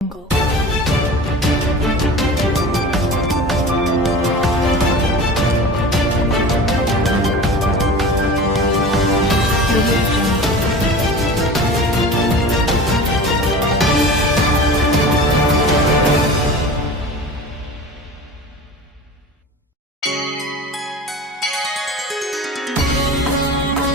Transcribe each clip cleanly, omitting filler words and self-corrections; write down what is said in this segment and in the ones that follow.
jungle.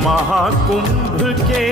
Mahakumbh के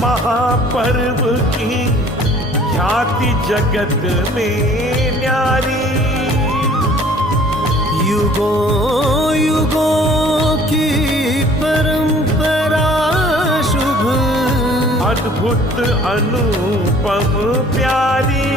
महापर्व की ख्याति जगत में न्यारी, युगों युगों की परंपरा शुभ, अद्भुत अनुपम प्यारी।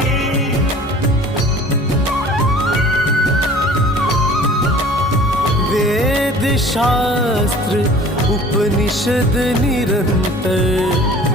वेद शास्त्र उपनिषद निरंतर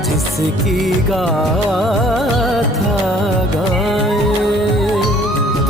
जिसकी गाथा गाए,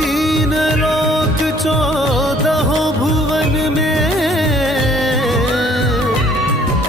तीन लोक 14 भुवन में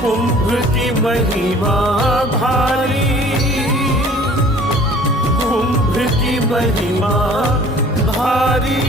कुंभ की महिमा भारी, कुंभ की महिमा भारी।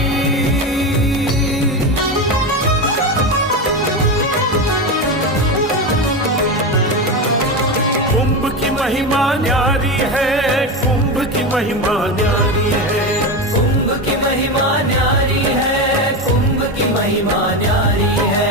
कुंभ की महिमा न्यारी है, कुंभ की महिमा न्यारी है, कुंभ की महिमा न्यारी है, कुंभ की महिमा न्यारी है,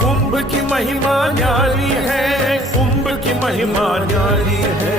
कुंभ की महिमा न्यारी है, कुंभ की महिमा न्यारी है।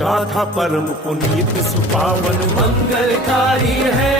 गाथा परम पुनीत सुपावन मंगलकारी है,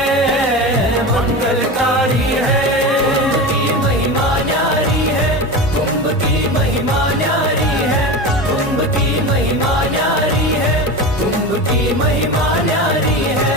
मंगलकारी है। कुंभ की महिमा न्यारी है, कुंभ की महिमा न्यारी है, कुंभ की महिमा न्यारी है, कुंभ की महिमा न्यारी है।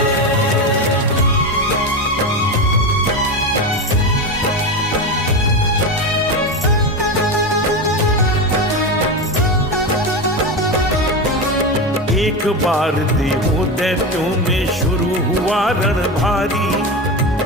एक बार देवों दैत्यों में शुरू हुआ रण भारी,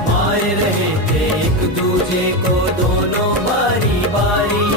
मार रहे थे एक दूजे को दोनों बारी बारी।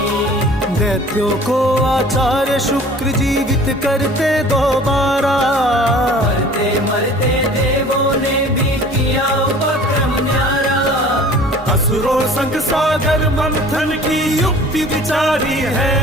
दैत्यों को आचार्य शुक्र जीवित करते दोबारा, मरते मरते देवों ने भी किया उपक्रम न्यारा। असुरों संग सागर मंथन की युक्ति विचारी है,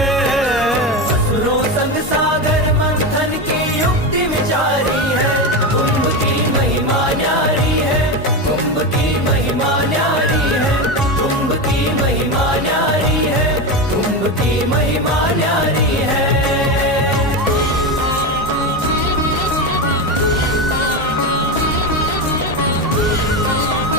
असुरों संग सागर मंथन की युक्ति विचारी है। कुंभ की महिमा न्यारी है, कुंभ की महिमा न्यारी है, कुंभ की महिमा न्यारी है, कुंभ की महिमा न्यारी है।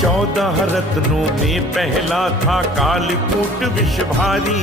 चौदह रत्नों में पहला था कालकूट विष भारी,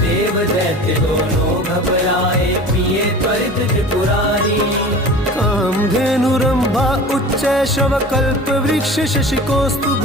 देव दैत्य दोनों घबराए पिए त्वरित त्रिपुरारी। कामधेनु रंभा उच्च शव कल्प वृक्ष शशिकोस्तुभ,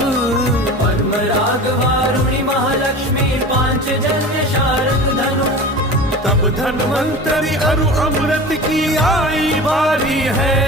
पद्म राग वारुणी महालक्ष्मी पांचजन्य शारद धनु। तब धन्वंतरि अरु अमृत की आई बारी है,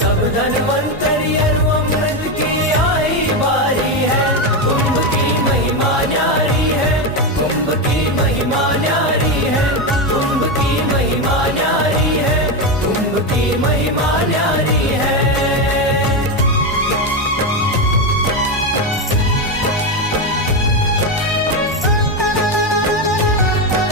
सब धन्वंतरि अरु अमृत की आई बारी है। कुंभ की महिमा न्यारी है, कुंभ की महिमा न्यारी है, कुंभ की महिमा न्यारी है, कुंभ की महिमा न्यारी है।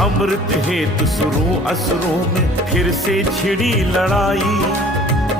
अमृत हेतु सुरों असुरों में फिर से छिड़ी लड़ाई,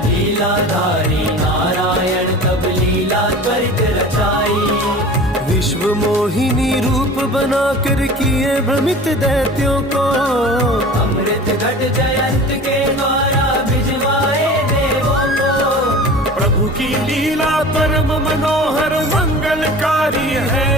लीलाधारी नारायण तब लीला त्वरित रचाई। विश्व मोहिनी रूप बनाकर किए भ्रमित दैत्यों को, अमृत घट जयंत के द्वारा भिजवाए देवों को। प्रभु की लीला परम मनोहर मंगलकारी है,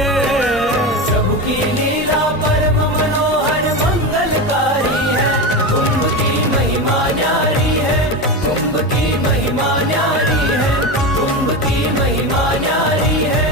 प्रभु की लीला परम मनोहर मंगलकारी है। कुंभ की महिमा न्यारी है, कुंभ की महिमा न्यारी है, कुंभ की महिमा न्यारी है,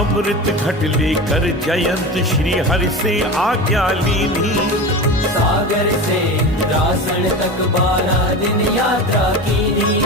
अमृत घट लेकर जयंत श्री हरि से आज्ञा लीनी। सागर से इंद्रासन तक 12 दिन यात्रा कीनी।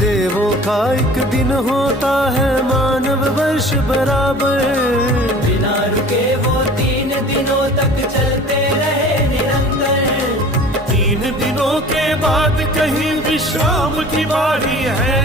देवों का एक दिन होता है मानव वर्ष बराबर। बिना रुके वो 3 दिनों तक चलते रहे निरंतर। 3 दिनों के बाद कहीं विश्राम की बारी है।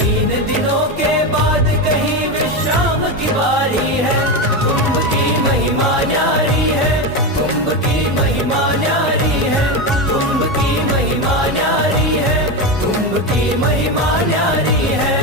3 दिनों के बाद कहीं विश्राम की बारी है। कुंभ की महिमा न्यारी है, कुंभ की महिमा न्यारी है, कुंभ की महिमा न्यारी है, कुंभ की महिमा न्यारी है।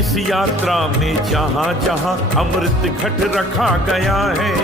इस यात्रा में जहाँ जहाँ अमृत घट रखा गया है,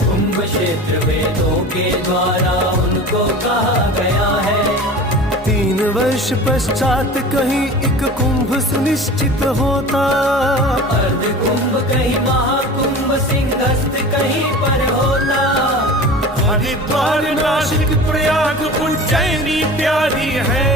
कुंभ क्षेत्र वेदों के द्वारा उनको कहा गया है। 3 वर्ष पश्चात कहीं एक कुंभ सुनिश्चित होता। अर्ध कुंभ कहीं महाकुंभ सिंहस्थ कहीं पर होता। हरिद्वार नासिक प्रयाग उज्जैनी प्यारी है।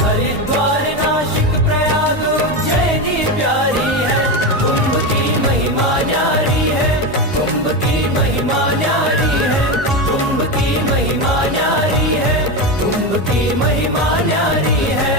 हरिद्वार नासिक प्रयाग उज्जैनी प्यारी है। कुंभ की महिमा न्यारी है, कुंभ की महिमा न्यारी है, कुंभ की महिमा न्यारी है, कुंभ की महिमा न्यारी है।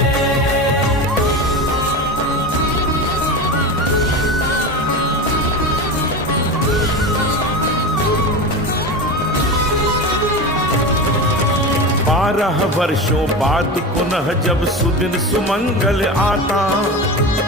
बारह वर्षों बाद पुनः जब सुदिन सुमंगल आता,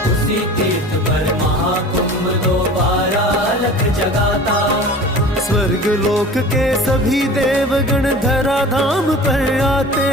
उसी तीर्थ पर महाकुंभ दोबारा अलख जगाता। स्वर्ग लोक के सभी देवगण धरा धाम पर आते।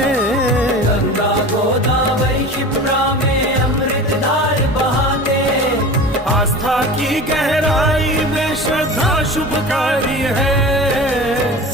गंगा गोदावरी क्षिप्रा में अमृत धार बहाते। आस्था की गहराई में श्रद्धा शुभकारी है।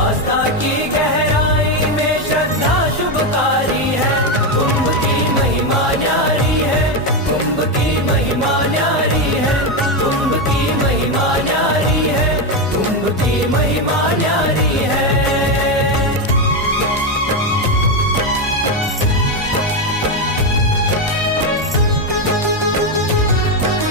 आस्था की गहराई में श्रद्धा शुभकारी है। कुंभ की महिमा न्यारी है, कुंभ की महिमा न्यारी है, कुंभ की महिमा न्यारी है, कुंभ की महिमा न्यारी है।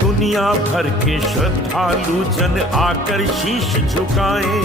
दुनिया भर के श्रद्धालु जन आकर शीश झुकाए।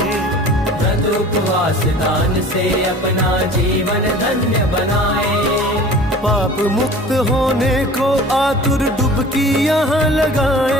व्रत उपवास दान से अपना जीवन धन्य बनाए। पाप मुक्त होने को आतुर डुबकी यहाँ लगाए।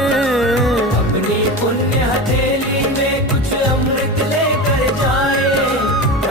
अपनी पुण्य हथेली में कुछ अमृत लेकर जाए।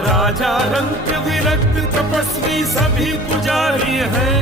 राजा रंक विरक्त तपस्वी सभी पुजारी हैं।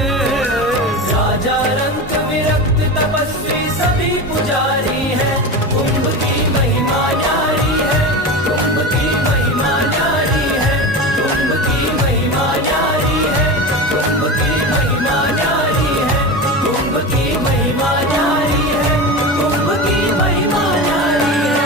राजा रंक विरक्त तपस्वी सभी पुजारी हैं। कुंभ की महिमा न्यारी है, कुंभ की महिमा न्यारी है, कुंभ की महिमा न्यारी है, कुंभ की महिमा न्यारी है, कुंभ की महिमा न्यारी है, कुंभ की महिमा न्यारी है।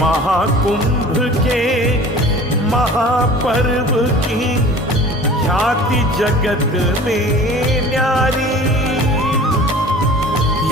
महाकुंभ के महापर्व की ख्याति जगत में न्यारी।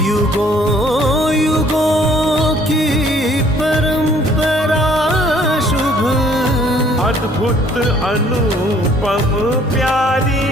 युगों युगों की परंपरा शुभ, अद्भुत अनुपम प्यारी।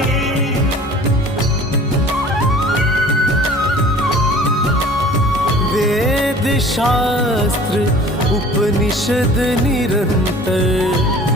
वेद शास्त्र उपनिषद निरंतर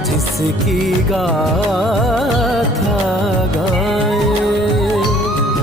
जिसकी गाथा गाए।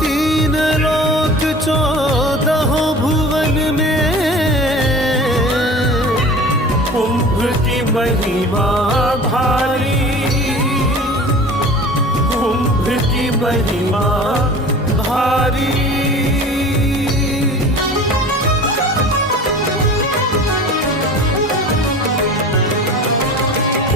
3 लोक 14 भुवन में कुंभ की महिमा भारी, कुंभ की महिमा भारी।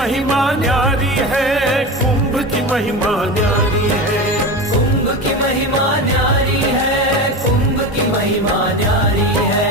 महिमा न्यारी है, कुंभ की महिमा न्यारी है। कुंभ की महिमा न्यारी है, कुंभ की महिमा न्यारी है।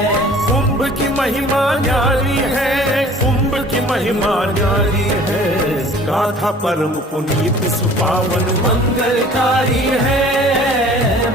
कुंभ की महिमा न्यारी है, कुंभ की महिमा न्यारी है। गाथा परम पुनीत सुपावन मंगलकारी है,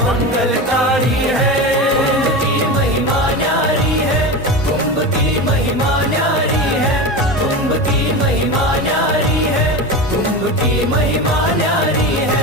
मंगलकारी है। कुंभ की महिमा न्यारी है, कुंभ की महिमा न्यारी है। कुंभ की महिमा न्यारी है, कुंभ की महिमा न्यारी है।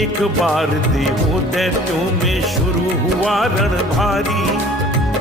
एक बार देवों दैत्यों में शुरू हुआ रण भारी।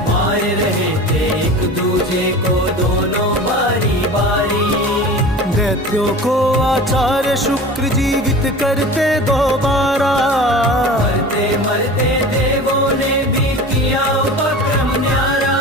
मार रहे थे एक दूजे को दोनों बारी बारी। दैत्यों को आचार्य शुक्र जीवित करते दोबारा। मरते मरते देवों ने भी किया उपक्रम न्यारा।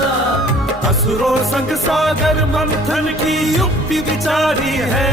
असुरों संग सागर मंथन की युक्ति विचारी है।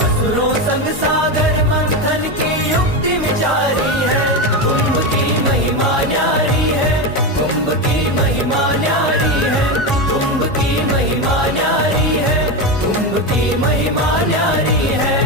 असुरों संग सागर मंथन की युक्ति विचारी है। कुंभ की महिमा न्यारी है, कुंभ की महिमा न्यारी है। कुंभ की महिमा न्यारी है, कुंभ की महिमा न्यारी है।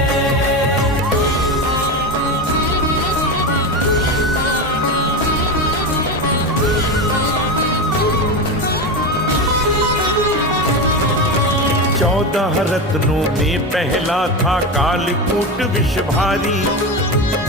चौदह रत्नों में पहला था कालकूट विष भारी।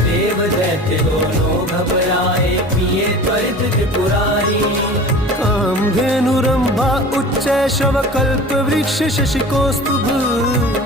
देव दैत्य दोनों घबराए पिए त्वरित त्रिपुरारी। कामधेनु रंभा उच्च शव कल्प वृक्ष शशिकोस्तुभ।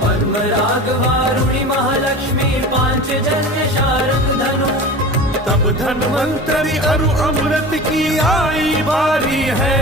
पद्मराग वारुणी महालक्ष्मी पांचजन्य शारंग धनु। तब धन्वंतरि अरु अमृत की आई बारी है।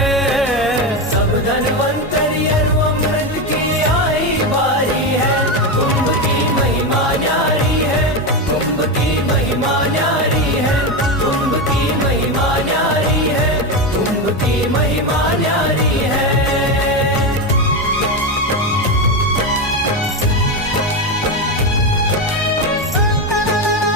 सब धन्वंतरि अरु अमृत की आई बारी है। कुंभ की महिमा न्यारी है, कुंभ की महिमा न्यारी है। कुंभ की महिमा न्यारी है, कुंभ की महिमा न्यारी है।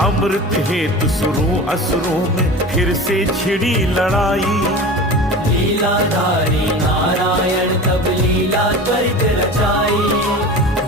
अमृत हेतु सुरों असुरों में फिर से छिड़ी लड़ाई। लीलाधारी नारायण तब लीला त्वरित रचाई।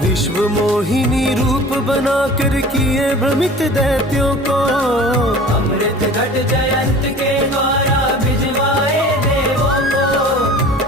विश्व मोहिनी रूप बना कर किए भ्रमित दैत्यों को। अमृत घट जयंत के द्वारा भिजवाए देवों को।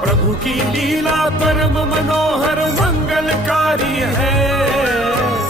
प्रभु की लीला परम मनोहर मंगलकारी है।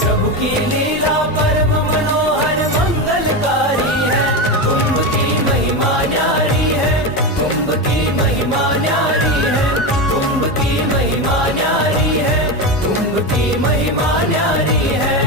प्रभु की लीला परम मनोहर मंगलकारी है। कुंभ की महिमा न्यारी है, कुंभ की महिमा न्यारी है। कुंभ की महिमा न्यारी है, कुंभ की महिमा न्यारी है।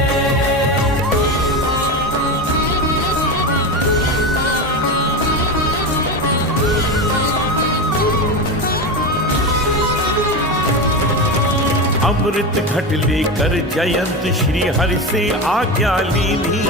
अमृत घट लेकर जयंत श्री हरि से आज्ञा लीनी।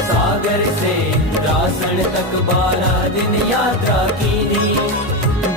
सागर से इंद्रासन तक 12 दिन यात्रा कीनी।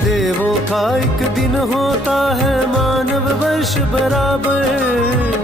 देवों का एक दिन होता है मानव वर्ष बराबर।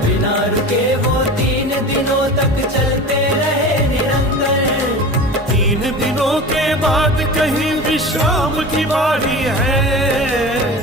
बिना रुके वो 3 दिनों तक चलते रहे निरंतर। 3 दिनों के बाद कहीं विश्राम की बारी है।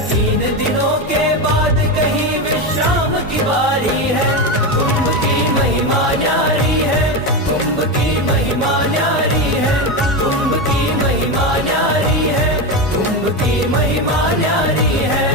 3 दिनों के बाद कहीं विश्राम की बारी है। कुंभ की महिमा न्यारी है, कुंभ की महिमा न्यारी है। कुंभ की महिमा न्यारी है, कुंभ की महिमा न्यारी है।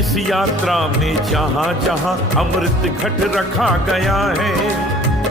इस यात्रा में जहाँ जहाँ अमृत घट रखा गया है।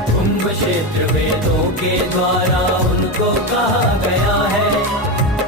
कुंभ क्षेत्र वेदों के द्वारा उनको कहा गया है।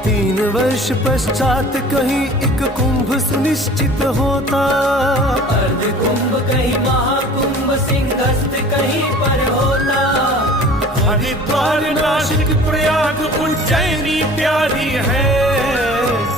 3 वर्ष पश्चात कहीं एक कुंभ सुनिश्चित होता। अर्ध कुंभ कहीं महाकुंभ सिंहस्थ कहीं पर होता। हरिद्वार नासिक प्रयाग उज्जैनी प्यारी है।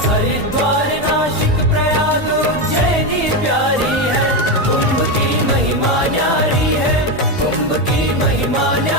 हरिद्वार नासिक प्रयाग उज्जैनी प्यारी है। कुंभ की महिमा न्यारी है, कुंभ की महिमा न्यारी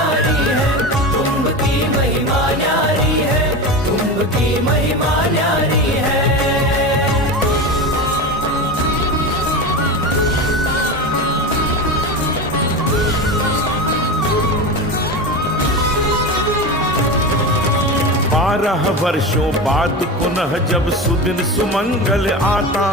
12 वर्षों बाद पुनः जब सुदिन सुमंगल आता,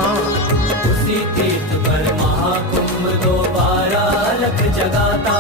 उसी तीर्थ पर महाकुंभ दोबारा अलख जगाता।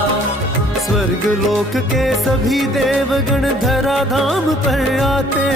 स्वर्ग लोक के सभी देवगण धरा धाम पर आते,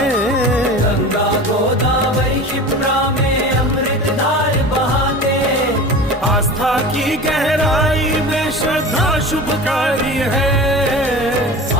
गंगा गोदावरी क्षिप्रा में अमृत धार बहाते। आस्था की गहराई में श्रद्धा शुभकारी है,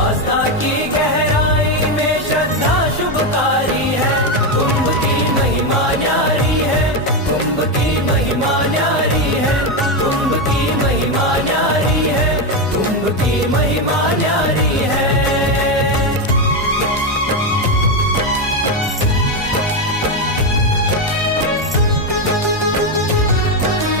आस्था की गहराई में श्रद्धा शुभकारी है। कुंभ की महिमा न्यारी है, कुंभ की महिमा न्यारी है, कुंभ की महिमा न्यारी है, कुंभ की महिमा न्यारी है।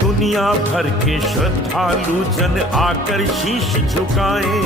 दुनिया भर के श्रद्धालु जन आकर शीश झुकाए,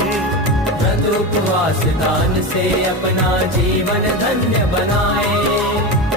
व्रत उपवास दान से अपना जीवन धन्य बनाए।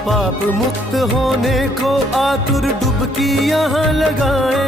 पाप मुक्त होने को आतुर डुबकी यहाँ लगाए।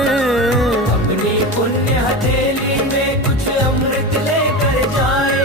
अपनी पुण्य हथेली में कुछ अमृत लेकर जाए।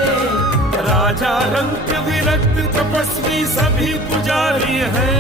राजा रंग विरक्त तपस्वी सभी पुजारी हैं,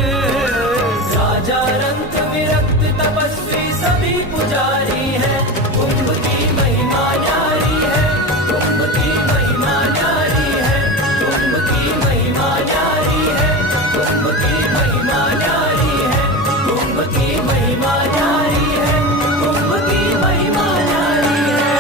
राजा रंग विरक्त तपस्वी सभी पुजारी है। कुंभ की महिमा न्यारी है, कुंभ की महिमा न्यारी है, कुंभ की महिमा न्यारी है, कुंभ की महिमा न्यारी है, कुंभ की महिमा न्यारी है, कुंभ की महिमा न्यारी है।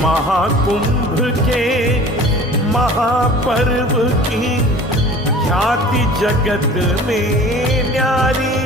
महाकुंभ के महापर्व की ख्याति जगत में न्यारी,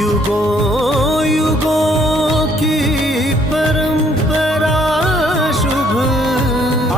युगों युगों की परंपरा शुभ,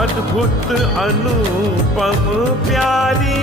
अद्भुत अनुपम प्यारी।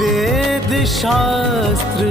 वेद शास्त्र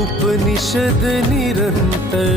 उपनिषद निरंतर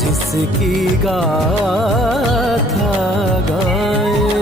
जिसकी गाथा गाए।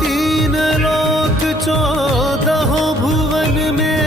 3 लोक 14 भुवन में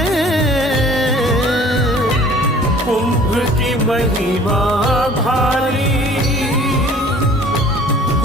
कुंभ की महिमा भारी,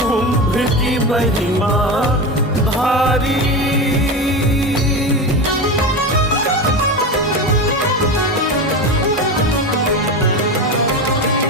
कुंभ की महिमा भारी।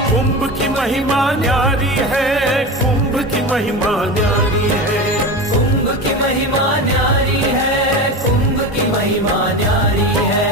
कुंभ की महिमा न्यारी है, कुंभ की महिमा न्यारी है, कुंभ की महिमा न्यारी है, कुंभ की महिमा न्यारी है,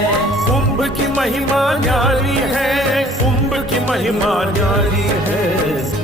कुंभ की महिमा न्यारी है, कुंभ की महिमा न्यारी है।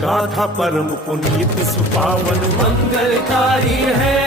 गाथा परम पुनीत सुपावन मंगलकारी है,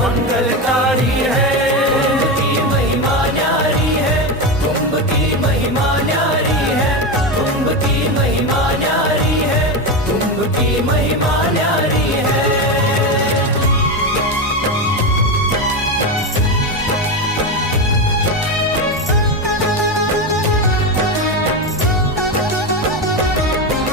मंगलकारी है। कुंभ की महिमा न्यारी है, कुंभ की महिमा न्यारी है, कुंभ की महिमा न्यारी है, कुंभ की महिमा न्यारी है।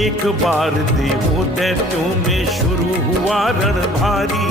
एक बार देवों दैत्यों में शुरू हुआ रण भारी,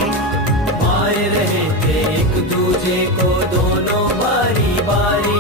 मार रहे थे एक दूजे को दोनों बारी बारी।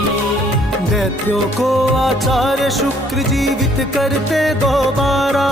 दैत्यों को आचार्य शुक्र जीवित करते दोबारा।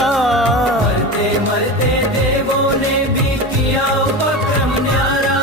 मरते मरते देवों ने भी किया उपक्रम न्यारा।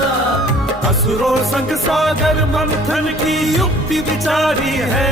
असुरों संग सागर मंथन की युक्ति विचारी है,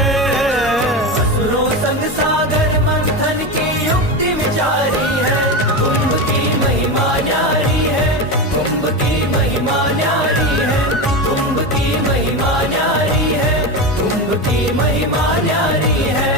असुरों संग सागर मंथन की युक्ति विचारी है। कुंभ की महिमा न्यारी है, कुंभ की महिमा न्यारी है, कुंभ की महिमा न्यारी है, कुंभ की महिमा न्यारी है।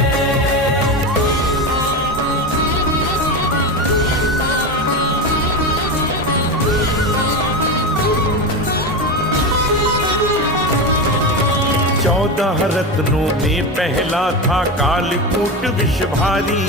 चौदह रत्नों में पहला था कालकूट विष भारी,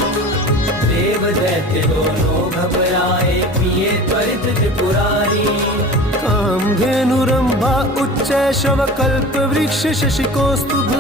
देव दैत्य दोनों घबराए, पिए त्वरित त्रिपुरारी। कामधेनुरंभा उच्चै शवकल्प वृक्ष शशिकोस्तुभ।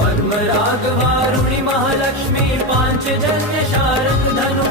पद्म रागवारुणि महालक्ष्मी, पांचजन्य शारंग धनु।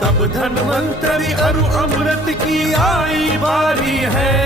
तब धन्वंतरि अरु अमृत की आई बारी है।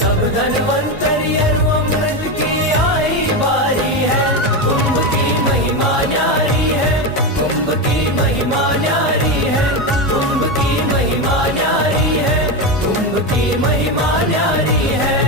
सब धन्वंतरि अरु अमृत की आई बारी है। कुंभ की महिमा न्यारी है, कुंभ की महिमा न्यारी है, कुंभ की महिमा न्यारी है, कुंभ की महिमा न्यारी है।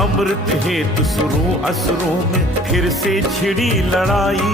अमृत हेतु सुरों असुरों में फिर से छिड़ी लड़ाई।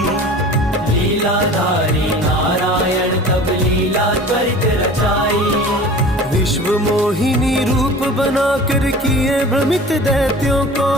लीलाधारी नारायण तब लीला त्वरित रचाई। विश्व मोहिनी रूप बनाकर किए भ्रमित दैत्यों को।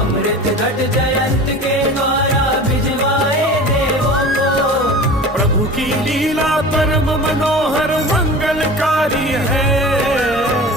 अमृत घट जयंत के द्वारा भिजवाए देवों को। प्रभु की लीला परम मनोहर मंगलकारी है।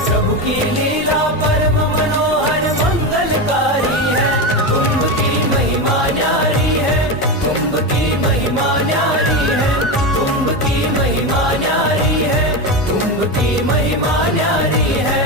प्रभु की लीला परम मनोहर मंगलकारी है। कुंभ की महिमा न्यारी है, कुंभ की महिमा न्यारी है, कुंभ की महिमा न्यारी है, कुंभ की महिमा न्यारी है।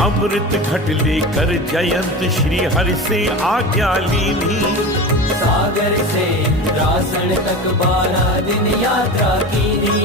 अमृत घट लेकर जयंत श्री हरि से आज्ञा लीनी। सागर से इंद्रासन तक 12 दिन यात्रा कीनी।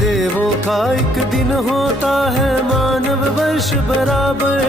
देवों का एक दिन होता है मानव वर्ष बराबर।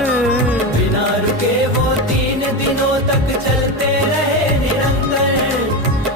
बिना रुके वो 3 दिनों तक चलते रहे निरंतर।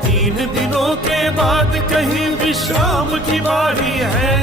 3 दिनों के बाद कहीं विश्राम की बारी है।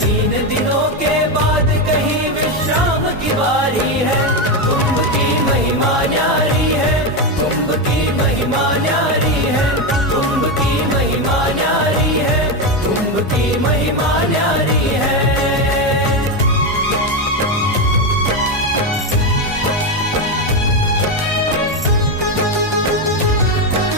3 दिनों के बाद कहीं विश्राम की बारी है। कुंभ की महिमा न्यारी है, कुंभ की महिमा न्यारी है, कुंभ की महिमा न्यारी है, कुंभ की महिमा न्यारी है।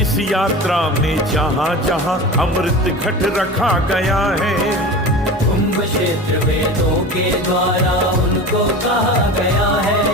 इस यात्रा में जहाँ जहाँ अमृत घट रखा गया है। कुंभ क्षेत्र वेदों के द्वारा उनको कहा गया है।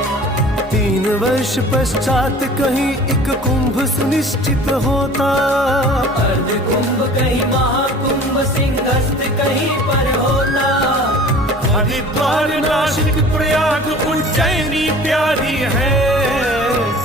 3 वर्ष पश्चात कहीं एक कुंभ सुनिश्चित होता। अर्ध कुंभ कहीं महाकुंभ सिंहस्थ कहीं पर होता। हरिद्वार नासिक प्रयाग उज्जैनी प्यारी है।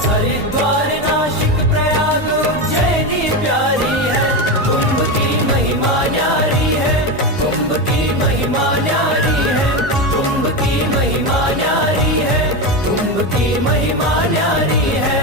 हरिद्वार नासिक प्रयाग उज्जैनी प्यारी है। कुंभ की महिमा न्यारी है, कुंभ की महिमा न्यारी है, कुंभ की महिमा न्यारी है, कुंभ की महिमा न्यारी है।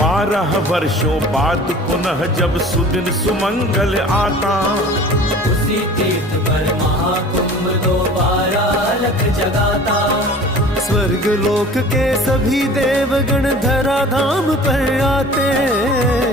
बारह वर्षों बाद पुनः जब सुदिन सुमंगल आता। उसी तीर्थ पर महाकुंभ दोबारा अलख जगाता। स्वर्ग लोक के सभी देवगण धराधाम पर आते।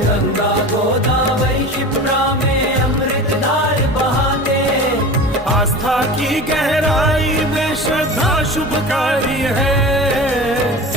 गंगा गोदावरी शिप्रा में अमृत धार बहाते। आस्था की गहराई में श्रद्धा शुभकारी है।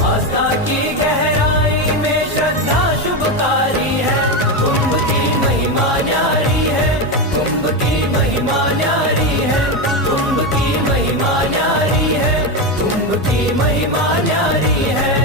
आस्था की गहराई में श्रद्धा शुभकारी है। कुंभ की महिमा न्यारी है, कुंभ की महिमा न्यारी है, कुंभ की महिमा न्यारी है, कुंभ की महिमा न्यारी है।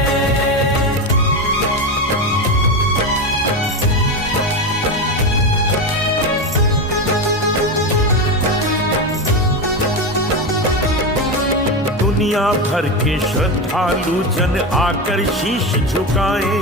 दुनिया भर के श्रद्धालु जन आकर शीश झुकाए।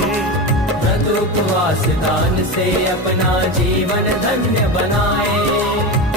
व्रत उपवास दान से अपना जीवन धन्य बनाए।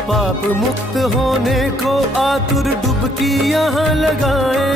पाप मुक्त होने को आतुर डुबकी यहाँ लगाए।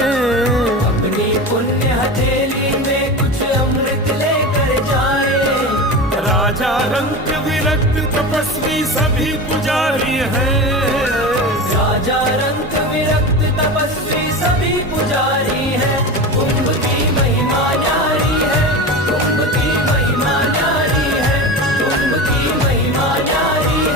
अपनी पुण्य हथेली में कुछ अमृत लेकर जाए। राजा रंग विरक्त तपस्वी सभी पुजारी हैं। राजा रंग विरक्त तपस्वी सभी पुजारी हैं। कुंभ की महिमा न्यारी है, कुंभ की महिमा